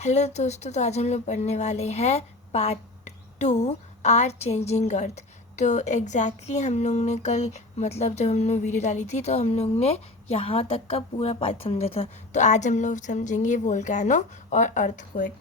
Hello दोस्तों, तो आज हम लोग पढ़ने वाले हैं पार्ट 2 आर चेंजिंग अर्थ। तो एग्जैक्टली हम लोग ने कल जब हमने वीडियो डाली थी तो हम लोग ने यहाँ तक का पूरा पार्ट समझा था। तो आज हम लोग समझेंगे वोल्केनो और अर्थक्वेक।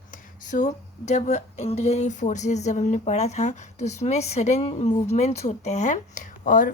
जब इंद्रजनी फोर्सेस जब हमने पढ़ा था तो उसमें सडन मूवमेंट्स होते हैं और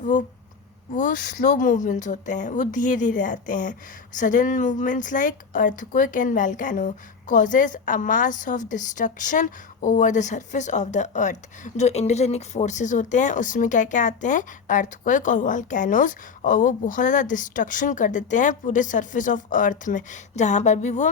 वो स्लो मूवमेंट्स होते हैं, वो धीरे धीरे आते हैं। Sudden movements like earthquake and volcano causes a mass of destruction over the surface of the earth। जो इंडोजेनिक फोर्सेस होते हैं उसमें क्या क्या आते हैं, अर्थक्वेक और वोल्केनोज, और वो बहुत ज़्यादा डिस्ट्रक्शन कर देते हैं पूरे सरफेस ऑफ अर्थ में, जहाँ पर भी वो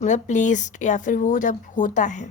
प्लेस्ड या फिर वो जब होता है।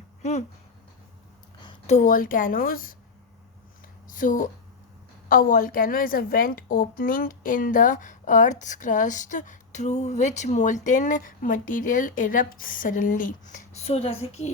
तो volcanoes, so a volcano is a vent opening in the earth's crust through which molten material erupts suddenly। जैसे कि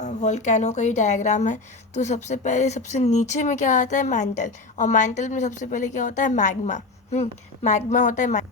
वोल्केनो का ये डायग्राम है, तो सबसे पहले सबसे नीचे में क्या आता है, मैंटल, और मैंटल में सबसे पहले क्या होता है, मैग्मा। मैग्मा होता है।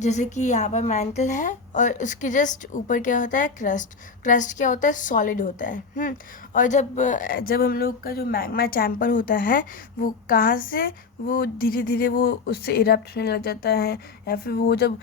जैसे कि यहाँ पर मैंटल है और उसके जस्ट ऊपर क्या होता है, क्रस्ट। क्रस्ट क्या होता है, सॉलिड होता है। और जब हम लोग का जो मैग्मा चैम्बर होता है वो कहाँ से, वो धीरे धीरे वो उससे इरप्ट होने लग जाता है, या फिर वो जब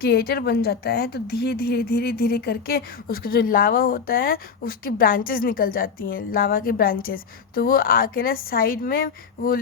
क्रिएटर बन जाता है तो धीरे धीरे धीरे धीरे करके उसका जो लावा होता है उसकी ब्रांचेस निकल जाती हैं, लावा की ब्रांचेस। तो वो आके ना साइड में वो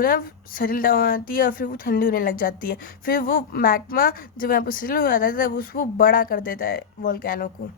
ना सेटल डाउन आती है और फिर वो ठंडी होने लग जाती है। फिर वो मैग्मा जब यहाँ पर सेटल हो जाता है तब उसको बड़ा कर देता है वोल्केनो को।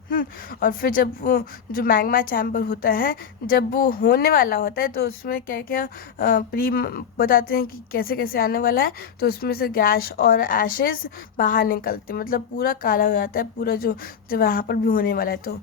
और फिर जब वो जो मैग्मा चैम्बर होता है जब वो होने वाला होता है तो उसमें क्या क्या प्री बताते हैं कि कैसे कैसे आने वाला है। तो उसमें से गैस और एशेस बाहर निकलते हैं, पूरा काला हो जाता है पूरा, जो जब यहाँ पर भी होने वाला है तो।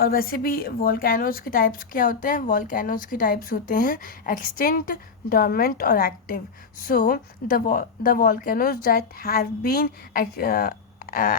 और वैसे भी वोल्केनोज के टाइप्स क्या होते हैं, वोल्केनोज के टाइप्स होते हैं एक्सटिंक्ट, डोरमेंट और active. So the volcanoes that have been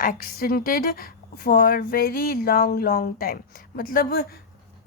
extincted for very long time,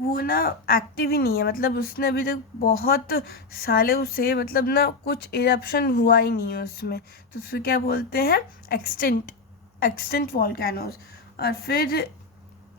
वो ना एक्टिव ही नहीं है, उसने अभी तक बहुत सालों से कुछ इरप्शन हुआ ही नहीं है उसमें, तो उसको क्या बोलते हैं, एक्सटिंक्ट वोल्केनोज। और फिर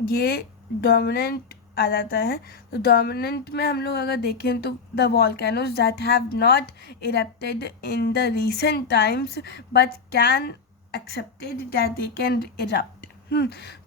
ये डोमिनेंट आ जाता है। तो डोमिनेंट में हम लोग अगर देखें तो the volcanoes that have not erupted in the recent times but can accepted that they can erupt.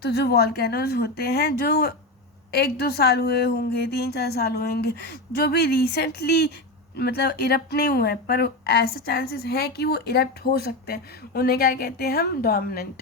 तो जो वोल्केनोज होते हैं जो 1-2 साल हुए होंगे, 3-4 साल हुए होंगे, जो भी रिसेंटली इरप्ट नहीं हुए हैं पर ऐसे चांसेस हैं कि वो इरप्ट हो सकते हैं, उन्हें क्या कहते हैं हम, डोमिनेंट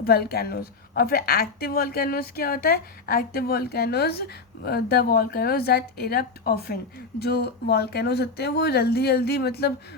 वोल्केनोज। और फिर एक्टिव वोल्केनोज क्या होता है, active volcanoes the volcanoes that erupt often. जो वोल्केनोज होते हैं वो जल्दी जल्दी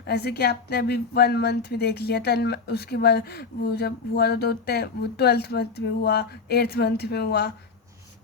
ऐसे कि आपने अभी 1 मंथ में देख लिया, 10 उसके बाद वो जब हुआ तो वो 12th मंथ में हुआ, 8th मंथ में हुआ,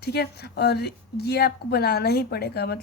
ठीक है। और ये आपको बनाना ही पड़ेगा,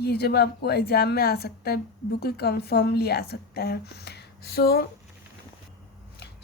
ये जब आपको एग्ज़ाम में आ सकता है, बिल्कुल कंफर्मली आ सकता है।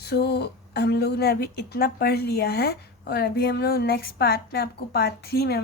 सो हम लोग ने अभी इतना पढ़ लिया है और अभी हम लोग नेक्स्ट पार्ट में आपको पार्ट 3 में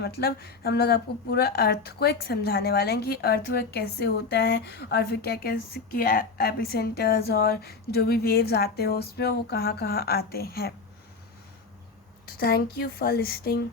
हम लोग आपको पूरा अर्थक्वेक समझाने वाले हैं कि अर्थक्वेक कैसे होता है और फिर क्या क्या एपिसेंटर्स और जो भी वेव्स आते हैं उसमें वो कहाँ कहाँ आते हैं। तो थैंक यू फॉर लिसनिंग।